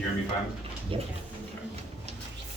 you hear me fine? Yep.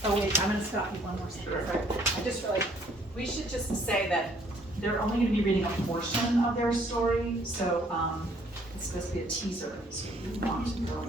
Oh wait, I'm gonna stop you one more second. Sure. Sorry. I just feel like we should just say that they're only gonna be reading a portion of their story, so, it's supposed to be a teaser, so you want to go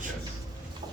Yes.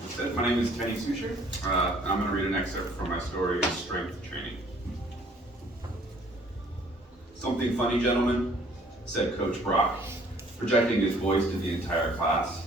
That's it. My name is Kenny Susher. I'm going to read an excerpt from my story, Strength Training. Something funny, gentlemen, said Coach Brock, projecting his voice to the entire class.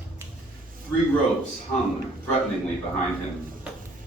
3 ropes hung threateningly behind him.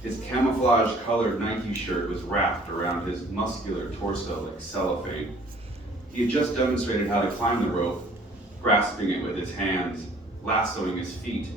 His camouflage-colored Nike shirt was wrapped around his muscular torso like cellophane. He had just demonstrated how to climb the rope, grasping it with his hands, lassoing his feet,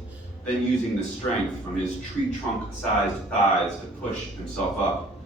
then using the strength from his tree trunk-sized thighs to push himself up.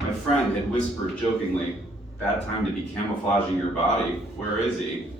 My friend had whispered jokingly, "Bad time to be camouflaging your body. Where is he?"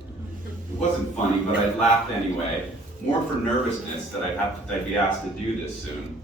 It wasn't funny, but I'd laughed anyway, more for nervousness that I'd be asked to do this soon.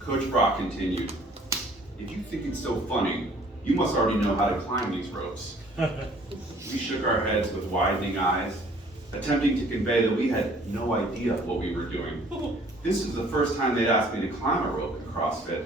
Coach Brock continued, "If you think it's so funny, you must already know how to climb these ropes." We shook our heads with widening eyes, attempting to convey that we had no idea what we were doing. This was the first time they'd asked me to climb a rope at CrossFit,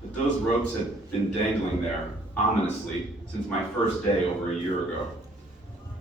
but those ropes had been dangling there, ominously, since my first day over a year ago.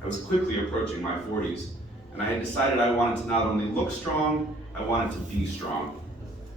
I was quickly approaching my 40s, and I had decided I wanted to not only look strong, I wanted to be strong.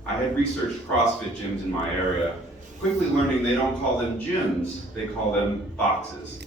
I had researched CrossFit gyms in my area, quickly learning they don't call them gyms, they call them boxes.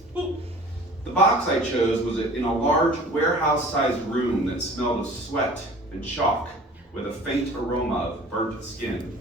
The box I chose was in a large warehouse-sized room that smelled of sweat and chalk with a faint aroma of burnt skin.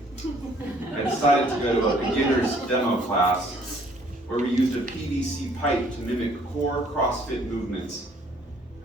I decided to go to a beginner's demo class where we used a PVC pipe to mimic core CrossFit movements.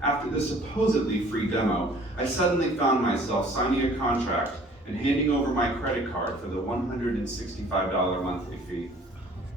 After the supposedly free demo, I suddenly found myself signing a contract and handing over my credit card for the $165 monthly fee.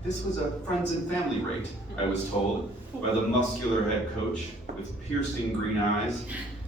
This was a friends and family rate, I was told, by the muscular head coach with piercing green eyes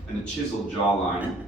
and a chiseled jawline.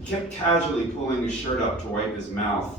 He kept casually pulling his shirt up to wipe his mouth,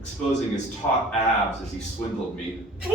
exposing his taut abs as he swindled me. It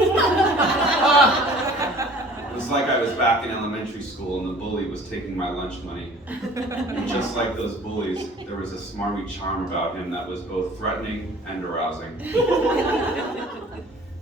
was like I was back in elementary school and the bully was taking my lunch money. And just like those bullies, there was a smarmy charm about him that was both threatening and arousing.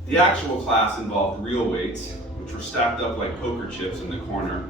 The actual class involved real weights, which were stacked up like poker chips in the corner.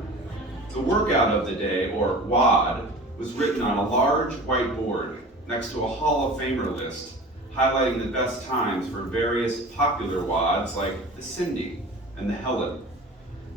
The workout of the day, or WOD, was written on a large whiteboard next to a Hall of Famer list, highlighting the best times for various popular WODs like the Cindy and the Helen.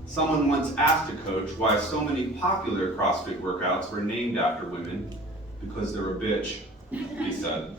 Someone once asked a coach why so many popular CrossFit workouts were named after women. Because they're a bitch, he said.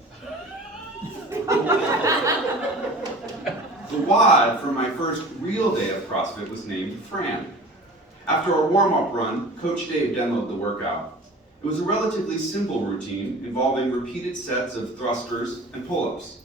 The WOD for my first real day of CrossFit was named Fran. After a warm-up run, Coach Dave demoed the workout. It was a relatively simple routine involving repeated sets of thrusters and pull-ups.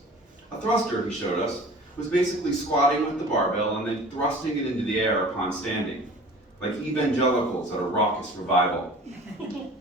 A thruster, he showed us, was basically squatting with the barbell and then thrusting it into the air upon standing, like evangelicals at a raucous revival.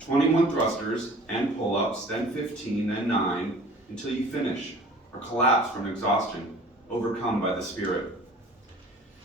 21 thrusters and pull-ups, then 15, then 9, until you finish or collapse from exhaustion, overcome by the spirit.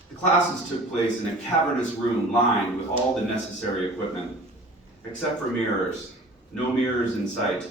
The classes took place in a cavernous room lined with all the necessary equipment, except for mirrors. No mirrors in sight.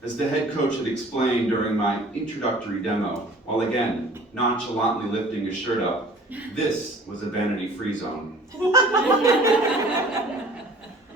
As the head coach had explained during my introductory demo, while again nonchalantly lifting his shirt up, this was a vanity-free zone.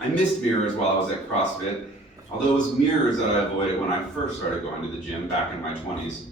I missed mirrors while I was at CrossFit, although it was mirrors that I avoided when I first started going to the gym back in my 20s.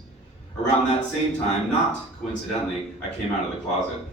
Around that same time, not coincidentally, I came out of the closet.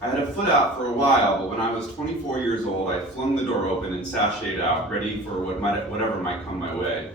I had a foot out for a while, but when I was 24 years old, I flung the door open and sashayed out, ready for whatever might come my way,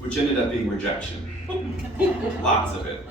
which ended up being rejection. Lots of it.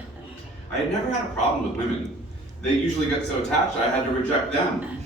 I had never had a problem with women. They usually get so attached I had to reject them.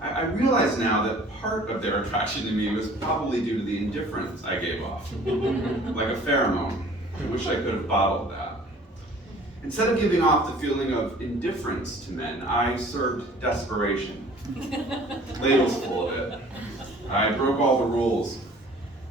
I realize now that part of their attraction to me was probably due to the indifference I gave off, like a pheromone. I wish I could have bottled that. Instead of giving off the feeling of indifference to men, I served desperation. Ladles full of it. I broke all the rules.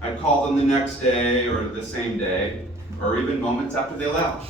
I'd call them the next day or the same day, or even moments after they left.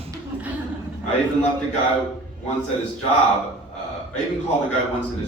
I even called a guy once at his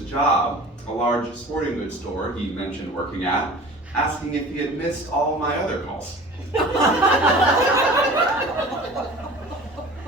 job, a large sporting goods store he mentioned working at, asking if he had missed all my other calls.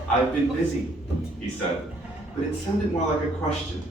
I've been busy, he said, but it sounded more like a question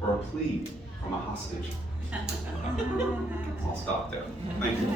or a plea from a hostage. I'll stop there. Thank you.